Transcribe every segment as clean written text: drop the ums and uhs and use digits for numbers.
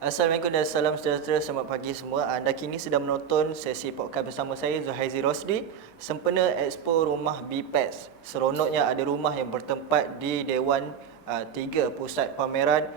Assalamualaikum dan salam sejahtera, selamat pagi semua. Anda kini sedang menonton sesi podcast bersama saya Zuhaizi Rosdi, sempena Expo Rumah BPEX. Seronoknya ada rumah yang bertempat di Dewan 3 Pusat Pameran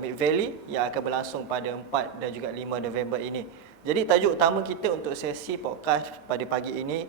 Mid Valley yang akan berlangsung pada 4 dan juga 5 November ini. Jadi tajuk utama kita untuk sesi podcast pada pagi ini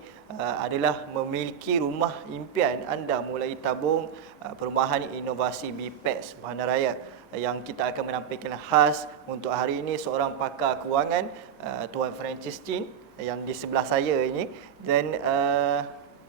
adalah memiliki rumah impian anda mulai tabung perumahan inovasi BPEX Bandaraya, yang kita akan menampilkan khas untuk hari ini seorang pakar kewangan, Tuan Francis Chin yang di sebelah saya ini. Dan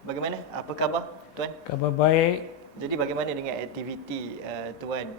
bagaimana? Apa khabar Tuan? Kabar baik. Jadi bagaimana dengan aktiviti Tuan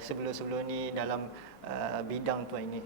sebelum-sebelum ni dalam bidang Tuan ini?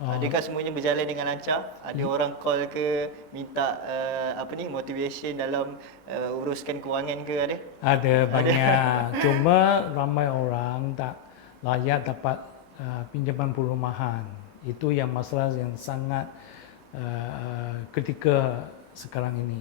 Adakah semuanya berjalan dengan lancar? Ada orang call ke minta motivation dalam uruskan kewangan ke ada? Ada banyak. Cuma ramai orang tak layak dapat pinjaman perumahan. Itu yang masalah yang sangat ketika sekarang ini.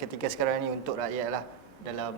Ketika sekarang ni untuk rakyat lah dalam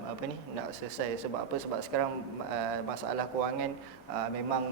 nak selesai. Sebab apa? Sebab sekarang masalah kewangan memang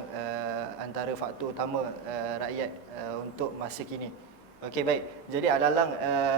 antara faktor utama rakyat untuk masa kini. Okey, baik. Jadi alalang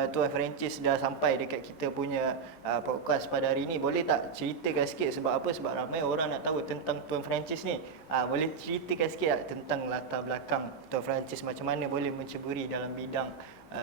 Tuan Francis dah sampai dekat kita punya podcast pada hari ini. Boleh tak ceritakan sikit sebab apa? Sebab ramai orang nak tahu tentang Tuan Francis ni. Boleh ceritakan sikit tak tentang latar belakang Tuan Francis, macam mana boleh menceburi dalam bidang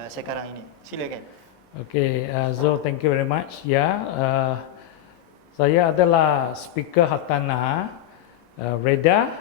sekarang ini? Silakan. Okay, Zul, thank you very much. Ya, saya adalah speaker Hartanah, Reda,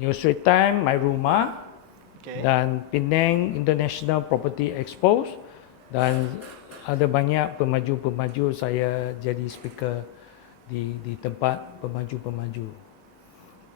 New Street Time, My Rumah, dan Penang International Property Expo, dan ada banyak pemaju-pemaju saya jadi speaker di tempat pemaju-pemaju.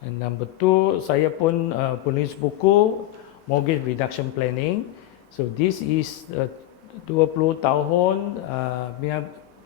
Dan betul saya pun penulis buku Mortgage Reduction Planning. So this is 20 tahun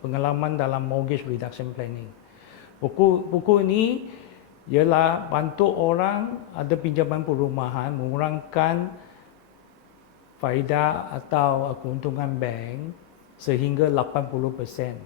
pengalaman dalam mortgage reduction planning. Buku ini ialah bantu orang ada pinjaman perumahan mengurangkan faedah atau keuntungan bank sehingga 80%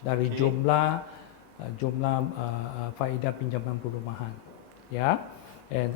dari jumlah faedah pinjaman perumahan. Ya, and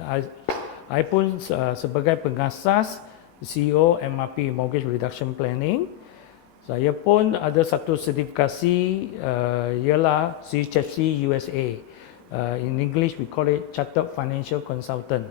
I pun sebagai pengasas CEO MRP Mortgage Reduction Planning. Saya pun ada satu sertifikasi ialah CHFC USA. In English we call it Chartered Financial Consultant.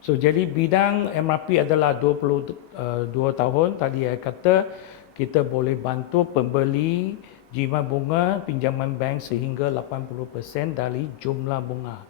So jadi bidang MRP adalah 22 tahun. Tadi saya kata kita boleh bantu pembeli jimat bunga pinjaman bank sehingga 80% dari jumlah bunga.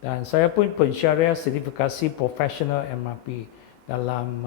Dan saya pun pensyariah sertifikasi profesional MRP. Dalam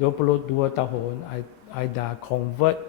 22 tahun, I dah convert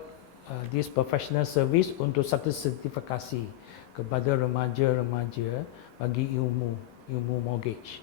this professional service untuk satu sertifikasi kepada remaja-remaja bagi ilmu mortgage.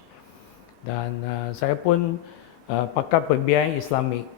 Dan saya pun pakar pembiayaan Islamik.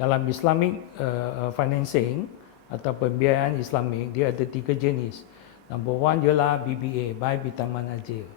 Dalam Islamic financing atau pembiayaan Islamik, dia ada 3 jenis. Number one ialah BBA, Buy Bintang Manazil.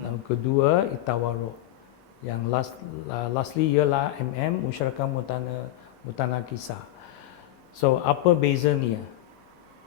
Yang kedua, Itawaruk. Yang lastly ialah MM, Musyarakah Mutanah Kisah. So, apa bezanya?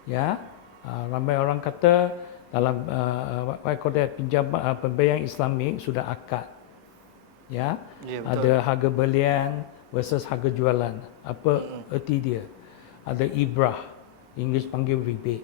Ya, ramai orang kata dalam pembiayaan Islamik sudah akad. Ya, ada harga belian versus harga jualan. Apa erti dia? Ada ibrah, English panggil rebate.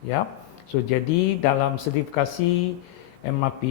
Ya. So jadi dalam sertifikasi MRP,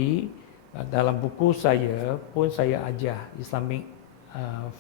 dalam buku saya pun saya ajar Islamic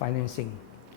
financing.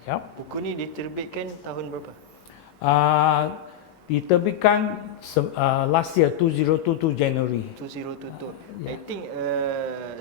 Ya. Buku ni diterbitkan tahun berapa? Diterbitkan last year 2022 January. 2022. I think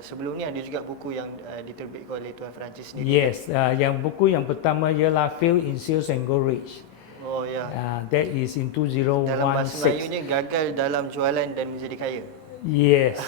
sebelum ni ada juga buku yang diterbitkan oleh Tuan Francis sendiri. Yes, yang buku yang pertama ialah Fail in Sales and Go Rich. Oh ya. That is in 2016. Dalam bahasa Melayunya gagal dalam jualan dan menjadi kaya. Yes.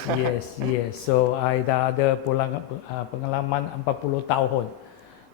So I dah ada pengalaman 40 tahun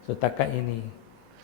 setakat ini.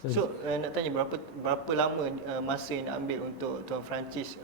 So nak tanya berapa lama masa yang nak ambil untuk Tuan Francis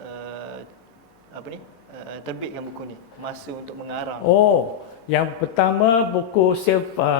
terbitkan buku ni? Masa untuk mengarang. Oh, yang pertama buku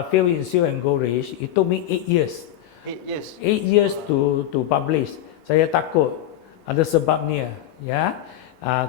Fail in Sales and Go Rich, it took me 8 years. 8 years. 8 years to publish. Saya takut ada sebabnya, ya.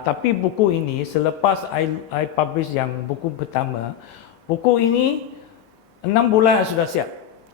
Tapi buku ini selepas I publish yang buku pertama, buku ini 6 bulan sudah siap.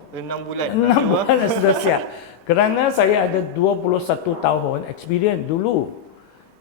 6 bulan. 6 bulan sudah siap. Kerana saya ada 21 tahun experience dulu.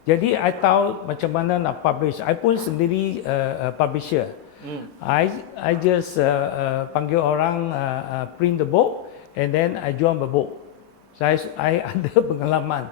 Jadi I tahu macam mana nak publish. I pun sendiri publisher. I just panggil orang print the book and then I jual the book. I ada pengalaman.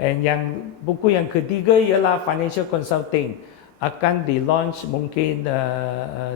And yang buku yang ketiga ialah financial consulting. Akan di launch mungkin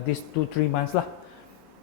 this 2-3 months lah.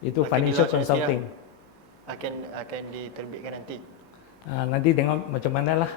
Itu financial consulting. Akan diterbitkan nanti. Nanti tengok macam mana lah.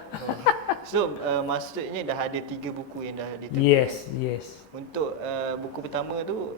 So maksudnya dah ada 3 buku yang dah diterbitkan. Yes. Untuk buku pertama tu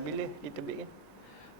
bila diterbitkan?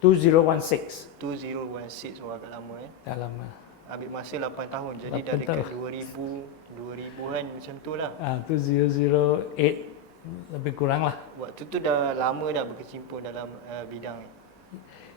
2016. 2016, wah agak lama Dah lama. Ambil masa 8 tahun. Jadi 8 dah dekat tahun. 2000-an macam tu lah. 2008 lebih kurang lah. Waktu tu dah lama dah berkecimpung dalam bidang ni.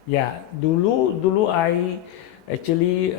Ya, dulu I actually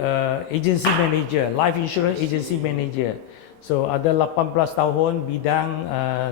agency manager, life insurance agency manager. So ada 18 tahun bidang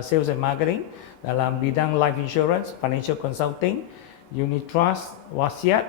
sales and marketing dalam bidang life insurance, financial consulting, unit trust, wasiat,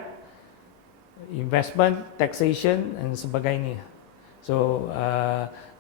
investment, taxation dan sebagainya. So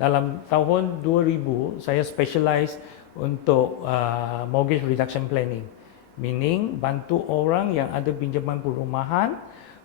dalam tahun 2000 saya specialize untuk mortgage reduction planning. Meaning bantu orang yang ada pinjaman perumahan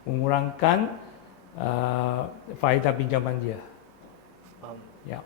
mengurangkan faedah pinjaman dia. Faham. Ya.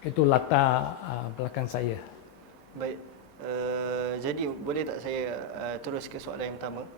Itu latar belakang saya. Baik. Jadi boleh tak saya terus ke soalan yang pertama?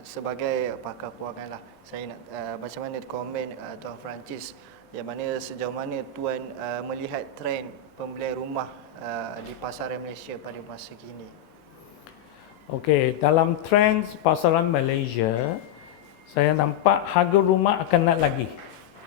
Sebagai pakar kewangan lah, saya nak macam mana komen Tuan Francis, yang mana sejauh mana Tuan melihat trend pembelian rumah di pasaran Malaysia pada masa kini? Okey, dalam trend pasaran Malaysia, saya nampak harga rumah akan naik lagi.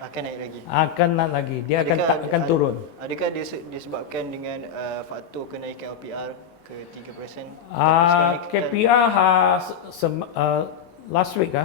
Akan naik lagi. Akan naik lagi. Dia akan turun. Adakah disebabkan dengan faktor kenaikan OPR ke 3%? KPR last week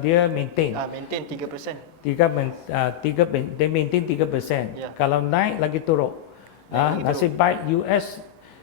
dia maintain. Maintain 3%. Dia maintain 3%. Ya. Kalau naik lagi turun. Nasib baik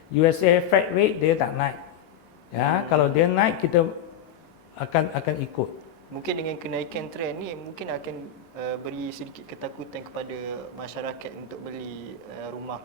USA Fed rate dia tak naik. Ya, kalau dia naik kita akan ikut. Mungkin dengan kenaikan trend ni mungkin akan beri sedikit ketakutan kepada masyarakat untuk beli rumah.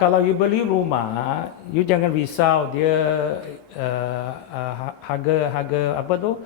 Kalau you beli rumah, you jangan risau dia harga apa tu,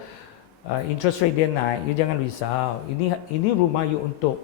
interest rate dia naik. You jangan risau. Ini rumah you untuk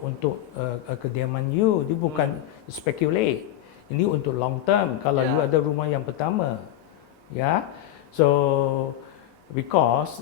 kediaman you. Dia bukan speculate. Ini untuk long term. Kalau you ada rumah yang pertama, ya. So because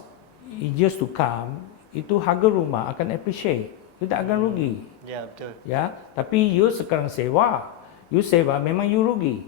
in years to come, itu harga rumah akan appreciate. You tak akan rugi. Ya, betul. Ya, tapi you sekarang sewa. You sewa memang you rugi.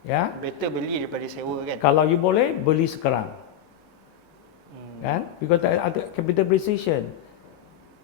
Ya. Better beli daripada sewa kan? Kalau you boleh beli sekarang. Kan? Because ada capital appreciation.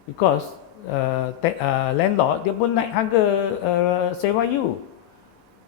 Because landlord dia pun naik harga sewa you.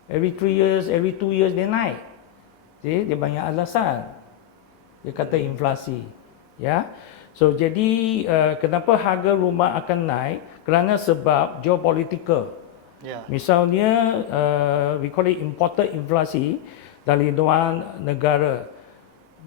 Every 3 years, every 2 years dia naik. Dia banyak alasan. Dia kata inflasi. Ya. So jadi kenapa harga rumah akan naik? Kerana sebab geopolitical. Ya. Misalnya we call it imported inflasi dari luar negara,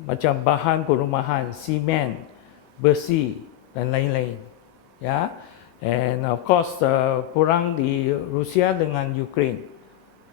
macam bahan perumahan, simen, besi dan lain-lain. Ya. And of course perang di Rusia dengan Ukraine.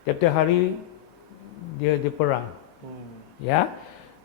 Tiap-tiap hari dia perang. Ya.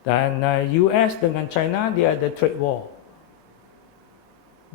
Dan US dengan China dia ada trade war.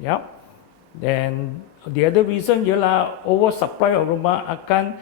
Ya. Dan the other reason ialah oversupply of rumah akan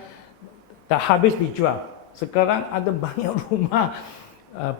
tak habis dijual. Sekarang ada banyak rumah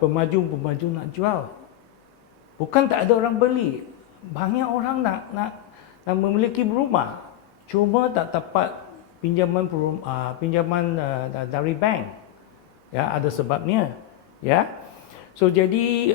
pemaju nak jual. Bukan tak ada orang beli. Banyak orang nak memiliki rumah. Cuma tak dapat pinjaman dari bank. Ya, ada sebabnya. Ya. So jadi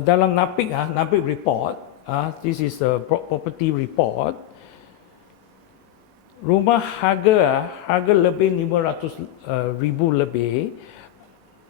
dalam NAPIC report, this is the property report. Rumah harga lebih 500,000 lebih.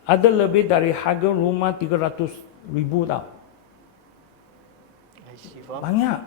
Ada lebih dari harga rumah 300,000 tau. Banyak.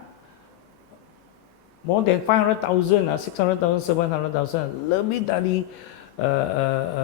more than 500,000, 600,000, 700,000, lebih dari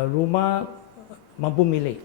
rumah mampu milik.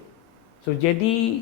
So jadi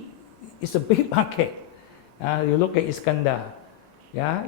it's a big market. You look at Iskandar,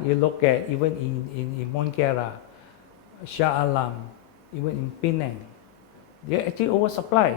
you look at even in Monkera, Shah Alam, even in Penang, they actually oversupply.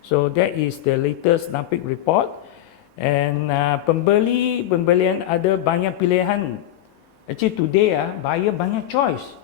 So that is the latest NAPIC report. And pembelian ada banyak pilihan. Actually today buyer banyak choice.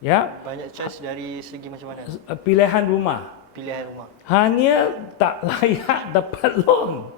Banyak choice dari segi macam mana? Pilihan rumah. Pilihan rumah. Hanya tak layak dapat loan.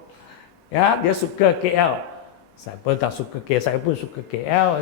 Dia suka KL. Saya pun tak suka KL, saya pun suka KL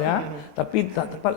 tapi tak dapat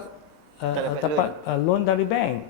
loan dari bank.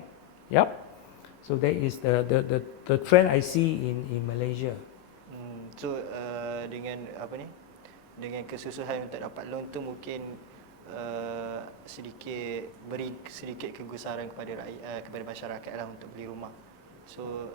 So that is the trend I see in Malaysia. So dengan dengan kesusahan untuk dapat loan tu mungkin beri sedikit kegusaran kepada masyarakat lah untuk beli rumah. So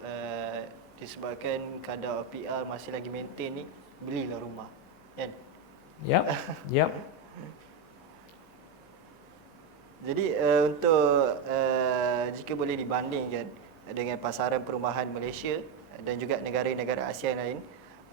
disebabkan kadar PR masih lagi maintain ni, belilah rumah, kan? Yep. Jadi untuk jika boleh dibandingkan dengan pasaran perumahan Malaysia dan juga negara-negara ASEAN lain,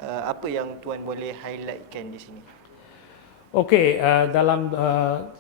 apa yang tuan boleh highlightkan di sini? Okey, dalam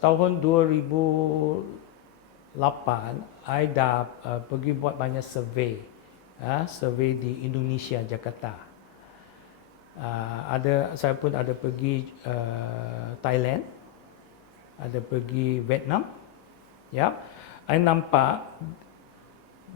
tahun 2008, I dah pergi buat banyak survey di Indonesia, Jakarta. Saya pun ada pergi Thailand, ada pergi Vietnam. I nampak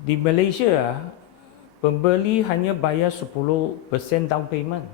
di Malaysia pembeli hanya bayar 10% down payment.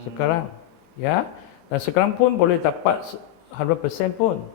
Sekarang, dan sekarang pun boleh dapat 100% pun.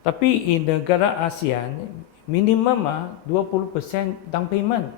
Tapi di negara ASEAN minimum 20% down payment.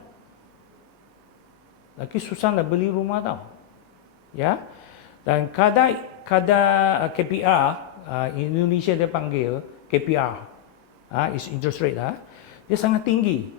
Lagi susah nak beli rumah tau. Dan kadar KPR, Indonesia dia panggil KPR, is interest rate, dia sangat tinggi.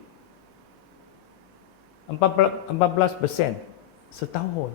14% setahun.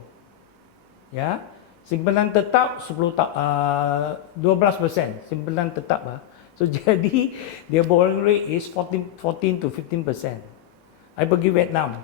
Simpanan tetap 12% simpanan tetap. So jadi dia borrowing rate is 14 to 15%. I pergi Vietnam.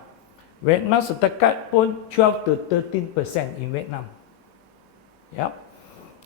Vietnam setakat pun 12 to 13% in Vietnam.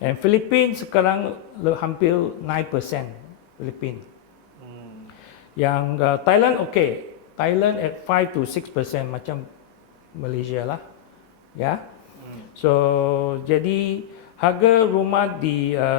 And Philippines sekarang hampir 9% Philippines. Yang Thailand okey. Thailand at 5 to 6% macam Malaysia lah. So jadi harga rumah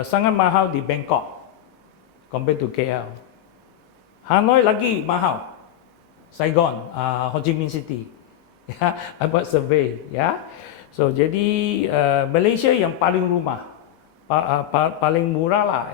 sangat mahal di Bangkok compared to KL. Hanoi lagi mahal. Saigon, Ho Chi Minh City. I buat survey. So jadi Malaysia yang paling paling murah lah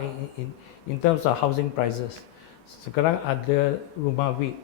in terms of housing prices. Sekarang ada rumah WIP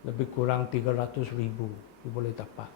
lebih kurang 300,000 boleh dapat.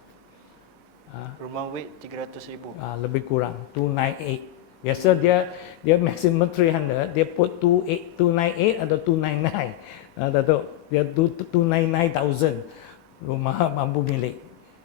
Rumah WIP 300,000. Lebih kurang 298. Biasa dia maximum 300, dia put 298 atau 299. Datuk, dia 299,000 rumah mampu milik.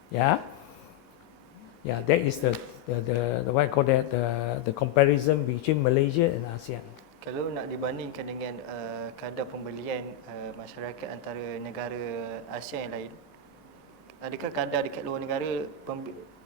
That is the what I call that the comparison between Malaysia and ASEAN. Kalau nak dibandingkan dengan kadar pembelian masyarakat antara negara ASEAN yang lain, adakah kadar dekat luar negara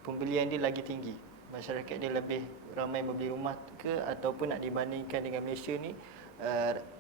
pembelian dia lagi tinggi? Masyarakat dia lebih ramai membeli rumah ke, ataupun nak dibandingkan dengan Malaysia ni,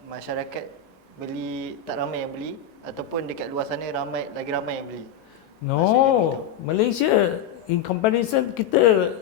masyarakat beli tak ramai yang beli, ataupun dekat luar sana lagi ramai yang beli? No, Malaysia in comparison kita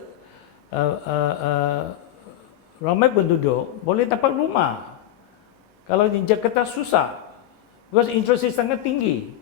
ramai penduduk boleh dapat rumah. Kalau di Jakarta susah, because interest rate sangat tinggi.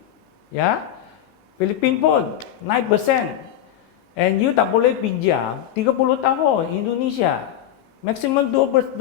Filipina pun 9%. And you tak boleh pinjam 30 tahun Indonesia. Maximum 20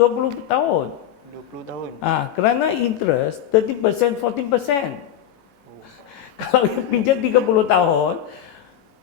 tahun. 20 tahun. Kerana interest 30%, 14%. Kalau you pinjam 30 tahun,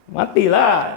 matilah,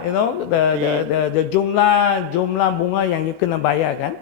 the jumlah bunga yang you kena bayar kan.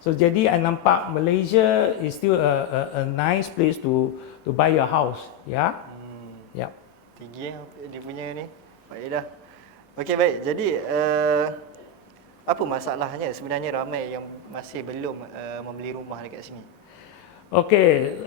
So jadi I nampak Malaysia is still a nice place to buy your house. Tinggi dia punya ni. Baik dah. Okey, baik. Jadi Apa masalahnya sebenarnya ramai yang masih belum membeli rumah dekat sini? Okey,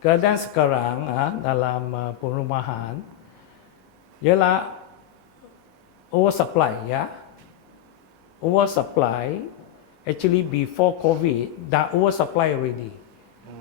keadaan sekarang dalam perumahan ialah oversupply ya. Oversupply actually before COVID dah oversupply already.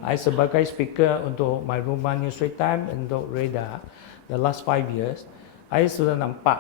I sebagai speaker untuk My Rumah News Straits Times untuk Radar the last 5 years, I sudah nampak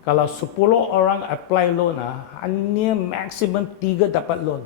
kalau 10 orang apply loan hanya maksimum 3 dapat loan.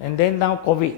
And then now COVID,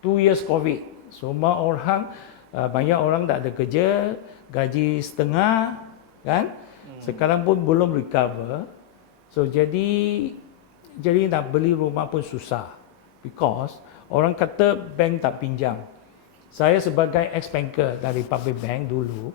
2 years COVID, semua orang banyak orang tak ada kerja, gaji setengah, kan? Sekarang pun belum recover. So jadi nak beli rumah pun susah, because orang kata bank tak pinjam. Saya sebagai ex-banker dari public bank dulu,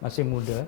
masih muda,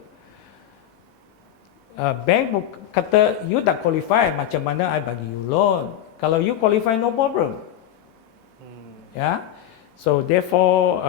bank kata you tak qualify, macam mana I bagi you loan? Kalau you qualify, no problem. Ya, so therefore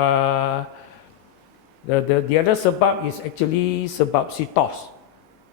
the other sebab is actually sebab sitos.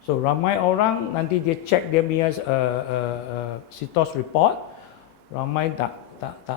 So ramai orang nanti dia check dia punya sitos report, ramai tak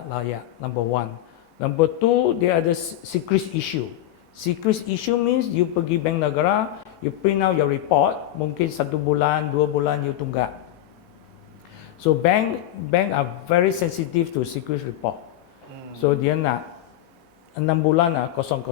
layak. Number one. Number two, dia ada secret issue. Secret issue means you pergi bank negara, you print out your report, mungkin 1 bulan, 2 bulan you tunggak. So bank are very sensitive to secret report. So dia nak 6 bulan kosong.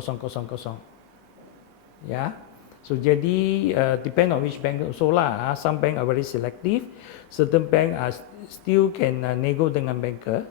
Ya. So jadi depend on which bank also lah. Some bank are very selective, certain bank are still can nego dengan banker.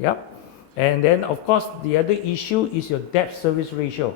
Yep. And then of course the other issue is your debt service ratio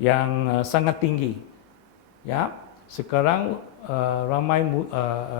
yang sangat tinggi. Ya. Sekarang ramai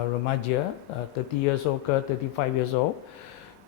remaja 30 years old ke 35 years old,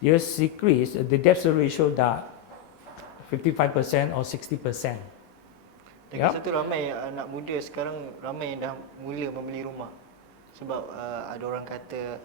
dia decrease the debt service ratio dah 55% or 60%. Lagi satu, ramai anak muda sekarang ramai yang dah mula membeli rumah. Sebab ada orang kata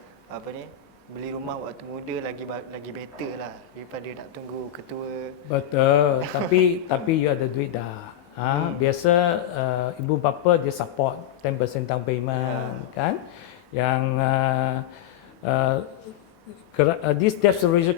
beli rumah waktu muda lagi better lah daripada nak tunggu ketua. Betul. tapi you ada duit dah. Biasa ibu bapa dia support 10% down payment, kan? Yang this debt service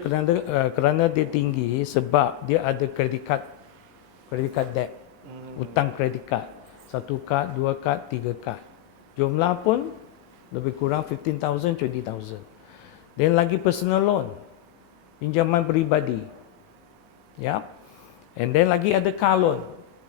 kerana dia tinggi sebab dia ada credit card debt. Hutang kredit card, 1 kad, 2 kad, 3 kad. Jumlah pun lebih kurang 15,000, 20,000. Dan lagi personal loan, pinjaman peribadi. Ya. And then lagi ada car loan.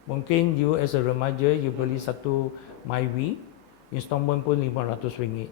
Mungkin you as a remaja, you beli satu Myvi, installment pun RM500.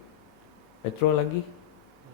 Petrol lagi.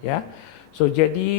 Ya. So jadi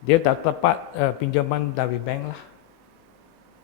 dia tak dapat pinjaman dari bank lah.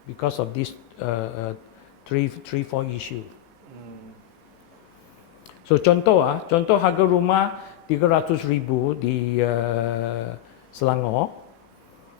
Because of this 3-4 issue. So contoh harga rumah 300,000 di Selangor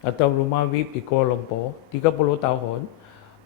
atau rumah VIP di Kuala Lumpur 30 tahun,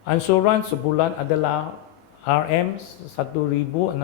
ansuran sebulan adalah RM1,600.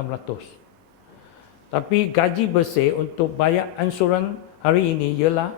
Tapi gaji bersih untuk bayar ansuran hari ini ialah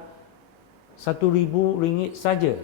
RM1,000 saja.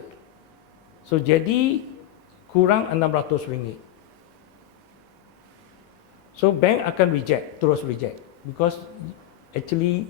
So jadi kurang RM600. So bank akan terus reject because actually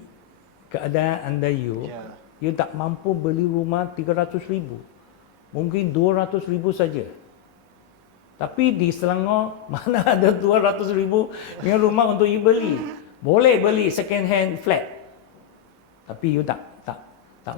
keadaan anda you tak mampu beli rumah 300,000. Mungkin 200,000 saja. Tapi di Selangor mana ada 200,000 yang rumah untuk you beli. Boleh beli second hand flat. Tapi you tak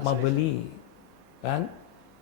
mau beli, kan?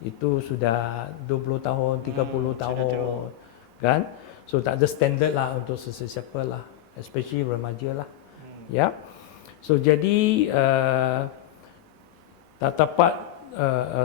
Itu sudah 20 tahun, 30 tahun, kan? So tak ada standard lah untuk sesiapa lah, especially remaja lah. Ya. So jadi tak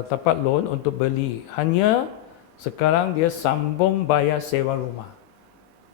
dapat loan untuk beli. Hanya sekarang dia sambung bayar sewa rumah.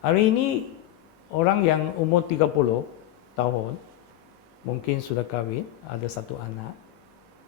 Hari ini orang yang umur 30 tahun, mungkin sudah kahwin, ada satu anak,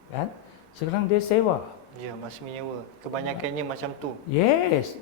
kan? Sekarang dia sewa. Ya, masih menyewa. Kebanyakannya macam tu. Yes.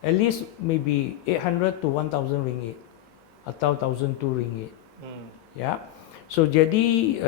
At least maybe 800 to 1,000 ringgit atau 1,200 ringgit. Ya. So jadi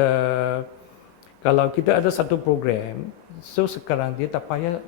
kalau kita ada satu program, so sekarang dia tak payah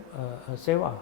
sewa.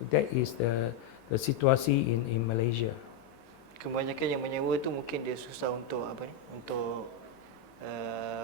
So that is the situasi in Malaysia. kebanyakan yang menyewa tu mungkin dia susah untuk apa ni, untuk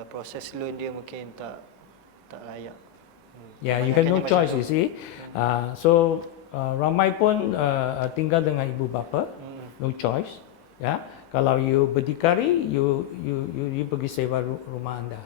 proses loan dia mungkin tak layak. Yeah, you have no Kebanyakannya macam choice, tu. you see. So ramai pun tinggal dengan ibu bapa, no choice. Ya, kalau you berdikari, you pergi sewa rumah anda.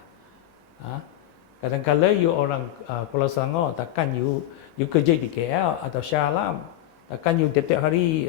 Kadang-kadang you orang Pulau Selangor, takkan you kerja di KL atau Shah Alam, takkan you tiap hari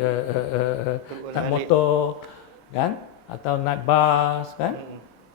naik motor, kan? Atau naik bas, kan?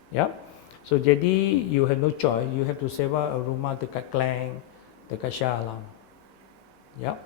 Ya. So jadi you have no choice, you have to sewa rumah dekat Klang, dekat Shah Alam. Ya.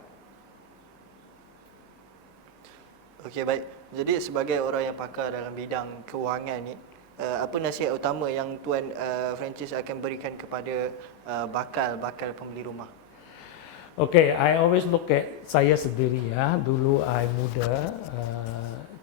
Okey, baik. Jadi sebagai orang yang pakar dalam bidang kewangan ni, apa nasihat utama yang Tuan Francis akan berikan kepada bakal pembeli rumah? Okay, I always look at saya sendiri ya. Dulu I muda,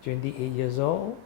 28 years old,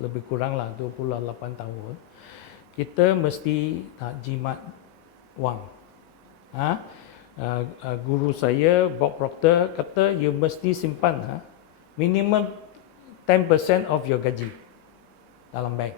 lebih kurang lah 28 tahun. Kita mesti nak jimat wang. Guru saya Bob Proctor kata you mesti simpan minimum 10% of your gaji dalam bank.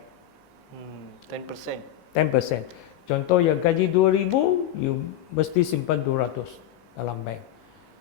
10%. 10%. Contoh yang gaji 2,000, you mesti simpan 200 dalam bank.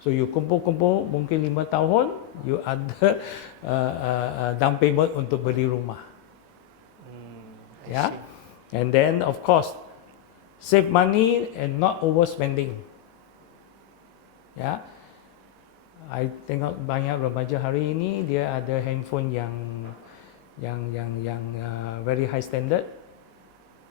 So you kumpul-kumpul mungkin 5 tahun, you ada down payment untuk beli rumah. Ya. And then of course save money and not overspending. Ya. I tengok banyak remaja hari ini dia ada handphone yang very high standard,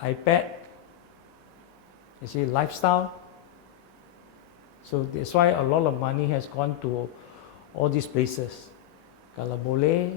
iPad, you see lifestyle. So that's why a lot of money has gone to all these places. Kalau boleh,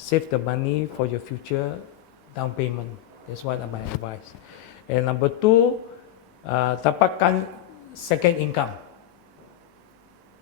save the money for your future down payment. That's what my advice. And number 2, dapatkan second income.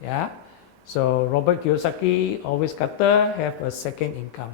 Yeah. So Robert Kiyosaki always kata have a second income.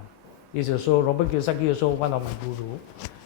This is also Robert Kiyosaki also one of my guru.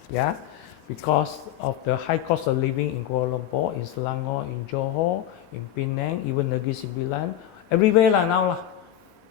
Yeah. Because of the high cost of living in Kuala Lumpur, in Selangor, in Johor, in Penang, even Negeri Sembilan, everywhere lah now lah.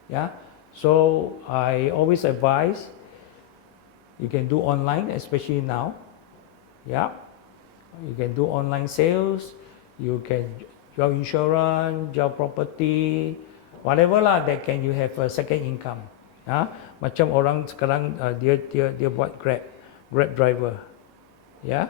Yeah. So I always advise you can do online, especially now. Yeah. You can do online sales, you can jual insurance, jual property, whatever lah that can you have a second income. Macam orang sekarang dia buat Grab driver. Yeah.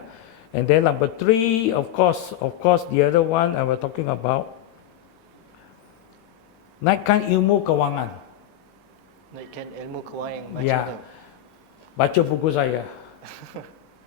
And then number 3, of course the other one I was talking about, naikkan ilmu kewangan. Naikkan ilmu kewangan yang macam Yeah. tu. Baca buku saya.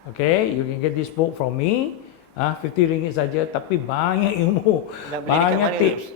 Okay, you can get this book from me. RM50 saja, tapi banyak ilmu, banyak tips.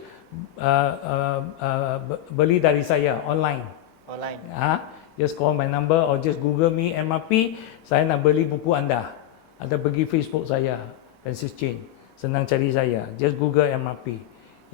Beli dari saya online. Just call my number or just Google me MRP. Saya nak beli buku anda. Ada pergi Facebook saya, Francis Chin. Senang cari saya. Just Google MRP.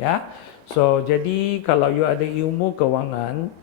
Ya. So jadi kalau you ada ilmu kewangan,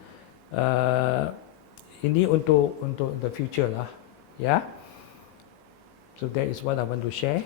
ini untuk the future lah. Ya. So that is what I want to share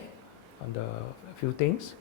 on the few things.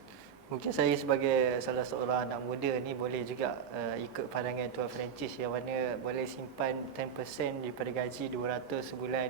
Mungkin saya sebagai salah seorang anak muda ni boleh juga ikut pandangan Tuan Francis yang mana boleh simpan 10% daripada gaji 200 sebulan.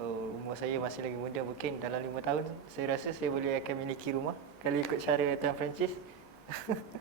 Umur saya masih lagi muda, mungkin dalam 5 tahun saya rasa saya boleh akan miliki rumah kalau ikut cara Tuan Francis.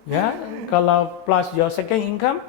Ya, kalau plus your second income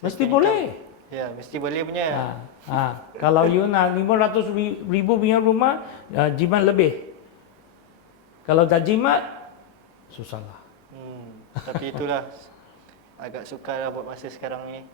mesti boleh. Ya, mesti boleh punya. Kalau you nak 500,000 punya rumah, jimat lebih. Kalau dah jimat, susahlah. Tapi itulah agak sukar lah buat masa sekarang ni.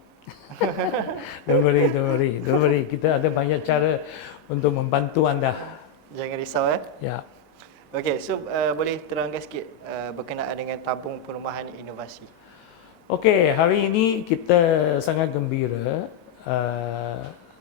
Don't worry. Kita ada banyak cara untuk membantu anda. Jangan risau Ya. Okey, so boleh terangkan sikit berkenaan dengan tabung perumahan inovasi. Okey, hari ini kita sangat gembira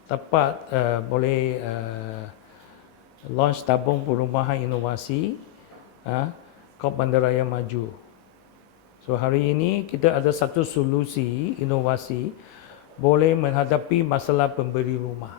dapat boleh launch tabung perumahan inovasi Kop Bandaraya Maju. So hari ini kita ada satu solusi inovasi boleh menghadapi masalah pembeli rumah.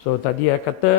So tadi saya kata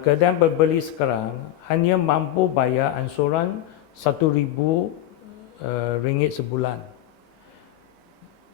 keadaan pembeli sekarang hanya mampu bayar ansuran RM1,000 sebulan.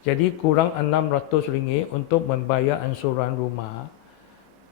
Jadi kurang RM600 untuk membayar ansuran rumah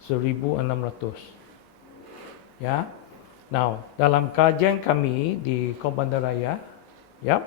1,600. Ya. Now, dalam kajian kami di Kop Bandaraya, ya,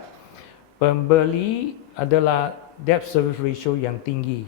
pembeli adalah debt service ratio yang tinggi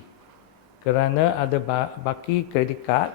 kerana ada baki kredit kad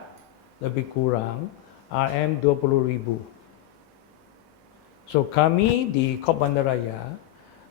lebih kurang RM20,000. So kami di Kop Bandaraya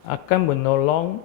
akan menolong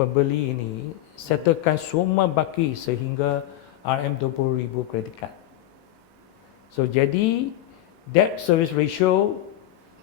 pembeli ini settlekan semua baki sehingga RM20,000 kredit kad. So jadi debt service ratio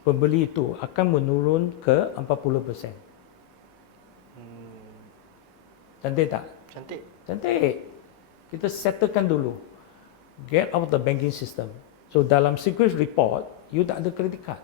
pembeli itu akan menurun ke 40%. Cantik tak? Cantik. Cantik. Kita settlekan dulu. Get out of the banking system. So dalam secret report, you tak ada kredit kad.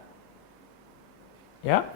Ya.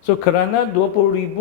So kerana RM20,000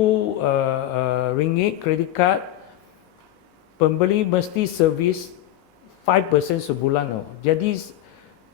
kredit kad, pembeli mesti servis 5% sebulan. Jadi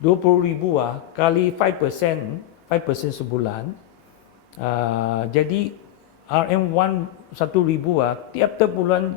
RM20,000 kali 5% sebulan. Jadi RM1,000 tiap-tiap bulan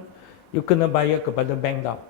you kena bayar kepada bank tau.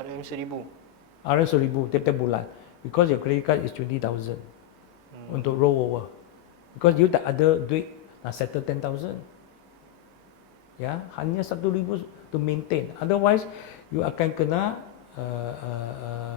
RM1,000. RM1,000 tiap-tiap bulan. Because your credit card is 20,000 untuk roll over. Because you tak ada duit nak settle 10,000. Ya, hanya RM1,000 to maintain. Otherwise, you akan kena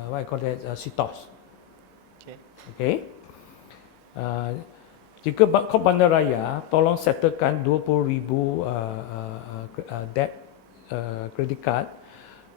what I call that sitos. Okay. Jika Kop Bandaraya tolong settlekan RM20,000 debt credit card,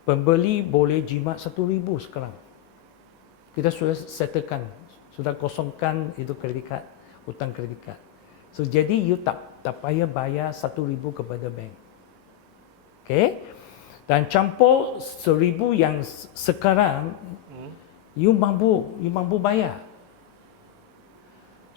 pembeli boleh jimat RM1,000 sekarang. Kita sudah settlekan, sudah kosongkan itu kredit card, hutang kredit card. So jadi you tak payah bayar RM1,000 kepada bank. Okay. Dan campur RM1,000 yang sekarang you mampu bayar.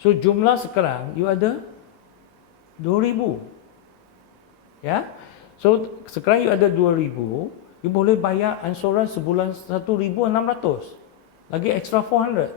So jumlah sekarang you ada RM2,000. Ya. So sekarang you ada RM2,000, you boleh bayar ansuran sebulan RM1,600. Lagi extra RM400.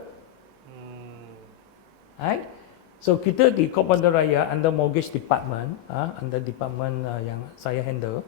Right? So kita di Kop Bandaraya under mortgage department, under department yang saya handle.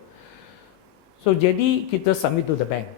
So jadi kita submit to the bank.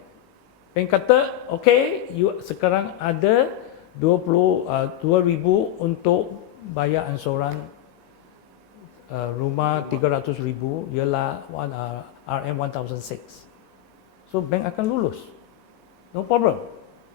Bank kata, okay, you sekarang ada RM2,000 untuk bayar ansuran rumah RM300,000 ialah RM1,006. So bank akan lulus. No problem.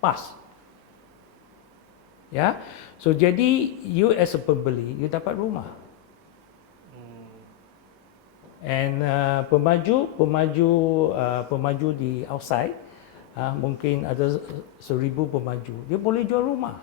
Pass. Ya. So jadi you as a pembeli, you dapat rumah. And pemaju di outside, mungkin ada 1,000 pemaju, dia boleh jual rumah.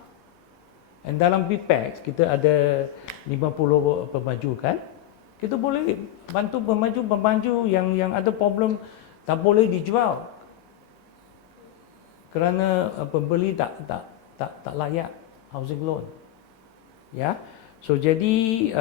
And dalam BPEX kita ada 50 pemaju kan, kita boleh bantu pemaju yang ada problem tak boleh dijual kerana pembeli tak layak housing loan. Ya, so jadi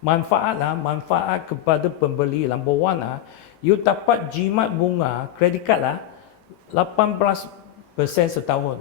manfaat kepada pembeli number one you dapat jimat bunga kredit kad 18% setahun.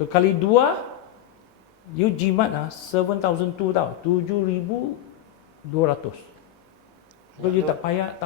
So kali 2 you jimat 7,200 tau, 7,200. So you tak payah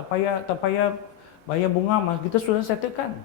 bayar bunga mas, kita sudah settlekan.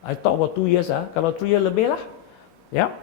I talk about 2 years kalau 3 years lebih lah. Ya.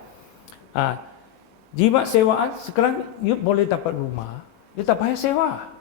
Jimat sewaan sekarang you boleh dapat rumah. You tak payah sewa.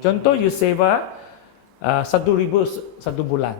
Contoh you sewa RM1,000 satu bulan.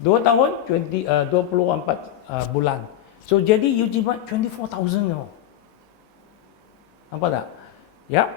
2 tahun 24 bulan. So jadi you jimat 24,000 tau. Nampak tak? Ya.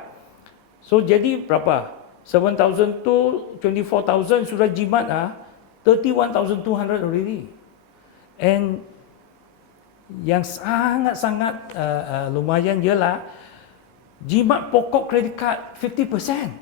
So jadi berapa? 7,000 tu 24,000 sudah jimat 31,200 already. And yang sangat-sangat lumayan ialah jimat pokok kredit kad 50%.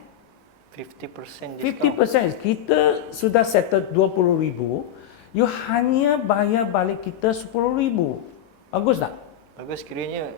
50% discount. 50%. Kita sudah settle RM20,000, you hanya bayar balik kita RM10,000. Bagus tak? Bagus, kiranya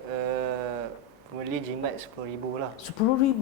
pembeli jimat RM10,000 lah. RM10,000.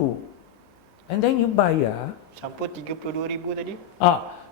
And then you bayar. Campur RM32,000 tadi.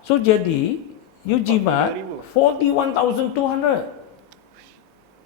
So jadi you jimat 41,200.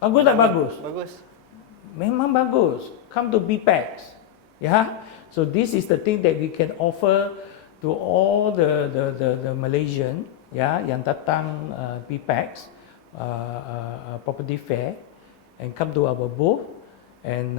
Bagus tak bagus? Bagus. Memang bagus. Come to BPEX. Ya. So this is the thing that we can offer to all the Malaysian, ya, yang datang PPAX property fair and come to our booth, and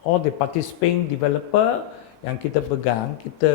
all the participating developer yang kita pegang, kita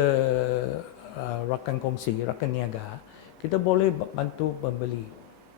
rakan kongsi, rakan niaga, kita boleh bantu pembeli.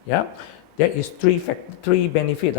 Ya, that is three benefit.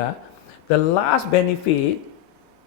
The last benefit,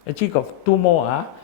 actually got two more.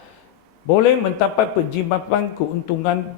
Boleh mendapat penjimapan keuntungan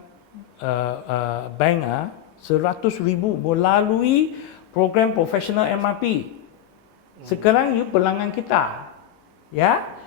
bank 100,000 melalui program profesional MRP. Sekarang you pelanggan kita, ya.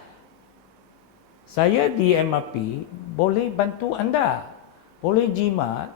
Saya di MRP boleh bantu anda, boleh jimat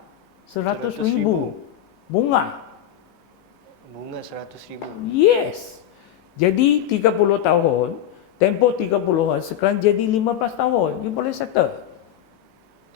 100,000 bunga. Bunga 100,000. Yes. Jadi 30 tahun, tempoh 30 tahun, sekarang jadi 15 tahun, you boleh settle.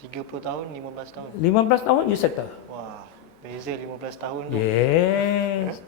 30 tahun, 15 tahun. 15 tahun you settle. Wah, beza 15 tahun tu. Yes.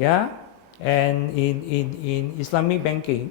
Ya. And in Islamic banking,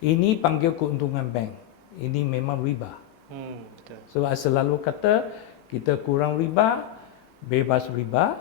ini panggil keuntungan bank. Ini memang riba. Betul. So saya selalu kata, kita kurang riba, bebas riba,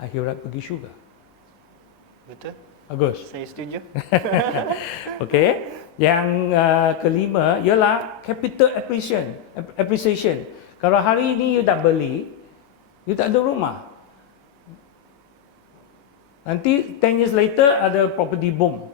akhirat pergi syurga. Betul? Bagus. Saya setuju. Okey. Yang kelima ialah capital appreciation. Kalau hari ini you tak beli, you tak ada rumah. Nanti 10 years later ada property boom.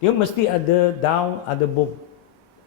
Dia mesti ada down, ada boom.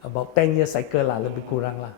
About 10 years cycle lah, lebih kurang lah.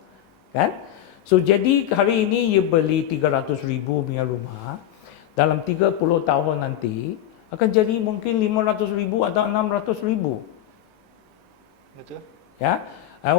Kan? So jadi hari ini you beli 300,000 punya rumah, dalam 30 tahun nanti akan jadi mungkin 500,000 atau 600,000. Betul? Ya, I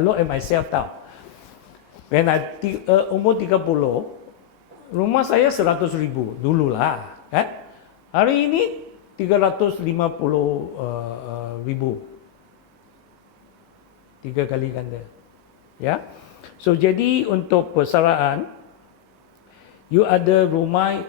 look at myself tau. When umur 30, rumah saya 100,000 dululah, kan? Hari ini 350,000. 3 kali ganda. Ya. So jadi untuk persaraan, you ada rumah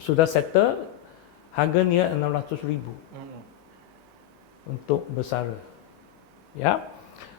sudah settle, harganya 600,000 untuk bersara. Ya.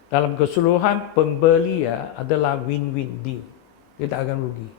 Dalam keseluruhan pembeli adalah win-win deal. Dia tak akan rugi.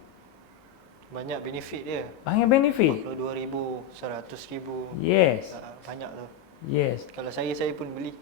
Banyak benefit dia. Banyak benefit. 42,000, 100,000. Yes. Banyak tu. Yes. Kalau saya pun beli.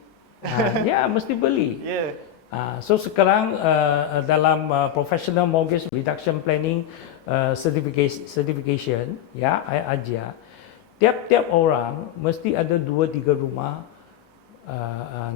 Ya, mesti beli. Ya. So sekarang dalam professional mortgage reduction planning certification, ya, I ajar, tiap-tiap orang mesti ada 2-3 rumah.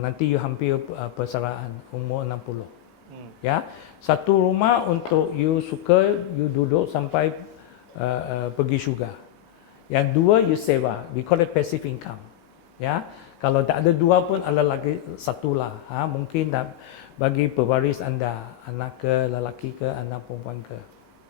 Nanti you hampir persaraan umur 60. Ya, satu rumah untuk you suka, you duduk sampai pergi syurga. Yang dua you sewa, we call it passive income. Ya, kalau tak ada dua pun ada lagi satu lah. Mungkin nak bagi pewaris anda, anak ke lelaki ke, anak perempuan ke.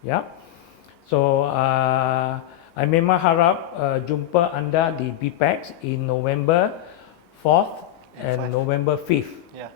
Ya, so I memang harap jumpa anda di BPAX in November 4th and November 5th. Ya.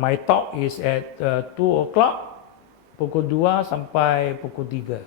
My talk is at 2 o'clock, pukul 2 sampai pukul 3.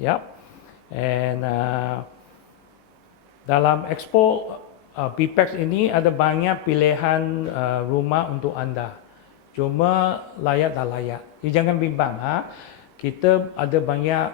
Yep. And dalam expo BPAX ini ada banyak pilihan rumah untuk anda. Cuma layak tak layak. Jangan bimbang. Kita ada banyak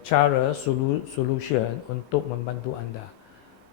cara, solution untuk membantu anda.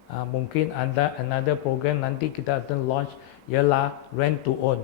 Mungkin ada another program nanti kita akan launch ialah rent to own.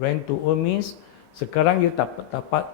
Rent to own means sekarang you dapat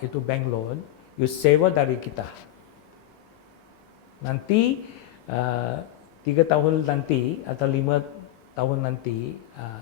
itu bank loan, you sewa dari kita. Nanti 3 tahun nanti atau 5 tahun nanti,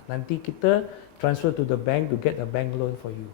nanti kita transfer to the bank to get a bank loan for you.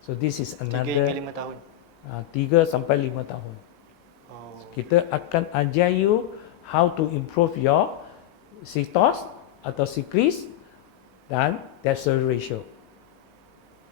So this is another 3 hingga 5 tahun. 3 sampai 5 tahun. Kita akan ajar you how to improve your CTOS atau CRIS dan debt service ratio.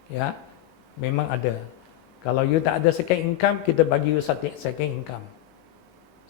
Ya, memang ada. Kalau you tak ada second income, kita bagi you second income.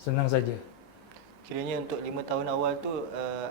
Senang saja. Kiranya untuk 5 tahun awal tu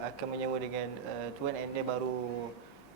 akan menyewa dengan tuan and dia baru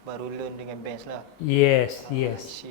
loan dengan banks lah. Yes, yes.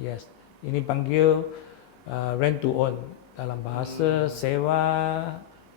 Yes. Ini panggil rent to own. Dalam bahasa sewa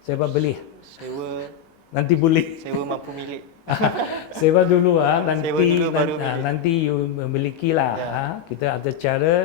beli. Sewa Nanti boleh. sewa mampu milik. Sewa dulu nanti Sewa dulu baru beli. nanti you memiliki lah. Ya. Kita ada cara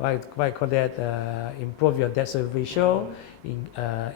what I call that improve your debt service ratio,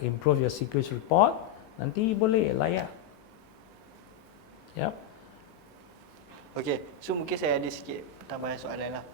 improve your security report. Nanti boleh layak. Yep. Okey, so mungkin saya ada sikit tambahan soalan lah.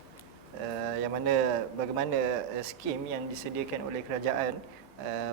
Yang mana bagaimana skim yang disediakan oleh kerajaan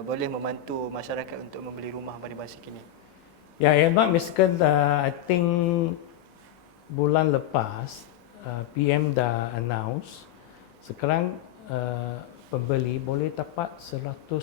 boleh membantu masyarakat untuk membeli rumah pada masa kini. Ya, Emak misalkan I think bulan lepas PM dah announce sekarang pembeli boleh dapat 100%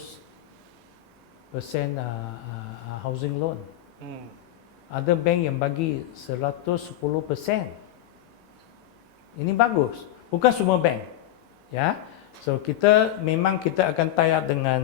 housing loan. Ada bank yang bagi 110%. Ini bagus. Bukan semua bank. Ya. So kita akan tie up dengan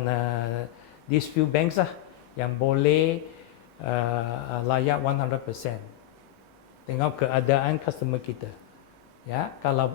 these few banks lah yang boleh layak 100%. Tengok keadaan customer kita. Ya, kalau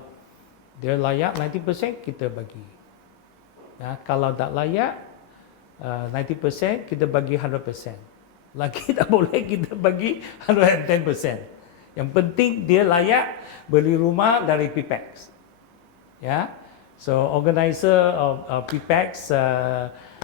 dia layak 90% kita bagi. Ya, kalau tak layak 90% kita bagi 100%. Lagi tak boleh kita bagi 110%. Yang penting dia layak beli rumah dari PPAX. Ya. So organizer of PPAX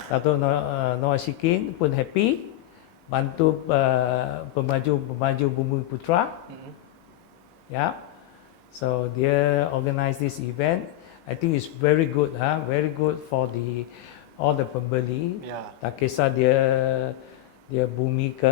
Dato' Noor Ashikin pun happy bantu pemaju Bumi Putra. Ya. So dia organize this event. I think it's very good, very good for all the pembeli. Ya. Tak kisah dia bumi ke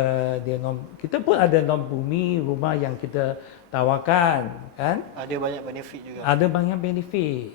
kita pun ada non bumi rumah yang kita tawarkan, kan? Ada banyak benefit juga. Ada banyak benefit.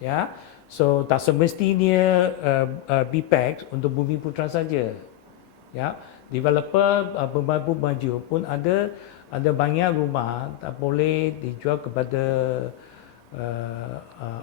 Ya. So tak semestinya BPAX untuk Bumi Putra saja. Ya. Developer pemaju pun ada banyak rumah tak boleh dijual kepada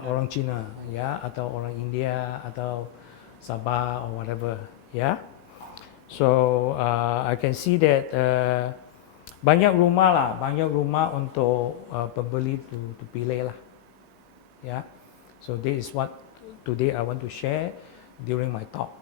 orang Cina, ya, atau orang India atau Sabah or whatever, ya. So I can see that banyak rumah untuk pembeli to pilih lah, ya. So this is what today I want to share during my talk.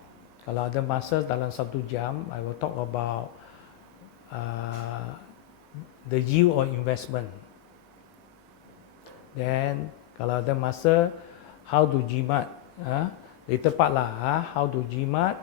Kalau ada masa dalam 1 jam, I will talk about the yield on investment. Then kalau ada masa, how to jimat, di tempat lah, how to jimat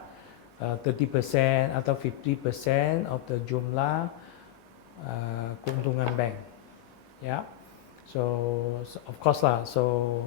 30% atau 50% of the jumlah keuntungan bank. Ya. So of course lah. So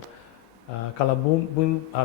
kalau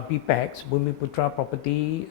BPAX, Bumi Putra Property,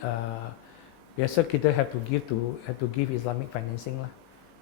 biasa kita have to give Islamic financing lah.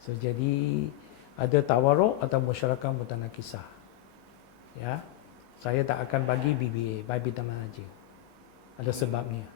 So jadi ada tawaruk atau musyarakah bertanah kisah. Ya. Saya tak akan bagi BBA, buy bintang haji. Ada sebabnya.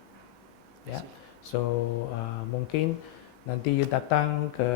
Ya. So mungkin nanti you datang ke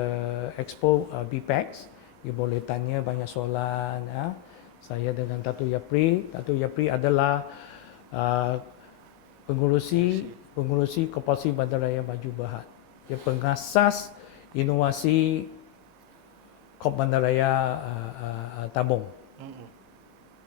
Expo BPAX, you boleh tanya banyak soalan, ya. Saya dengan Dato' Yapri adalah pengurusi Koperasi Bandaraya Maju Berhad. Dia pengasas inovasi Kop Bandaraya Tabung.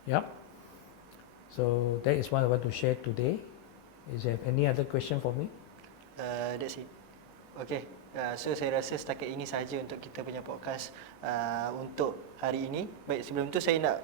Yep. So that is what I want to share today. Is there any other question for me? That's it. Okay. So saya rasa setakat ini sahaja untuk kita punya podcast untuk hari ini. Baik, sebelum tu saya nak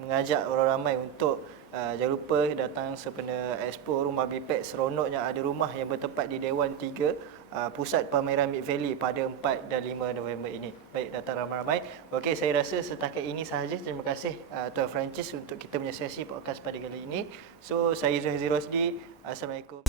mengajak orang ramai untuk jangan lupa datang sempena Expo Rumah BPAX. Seronoknya ada rumah yang bertempat di Dewan 3 Pusat Pameran Mid Valley pada 4 dan 5 November ini. Baik, datang ramai-ramai. Okey, saya rasa setakat ini sahaja. Terima kasih Tuan Francis untuk kita punya sesi podcast pada kali ini. So saya Zuhairi Rosdi. Assalamualaikum.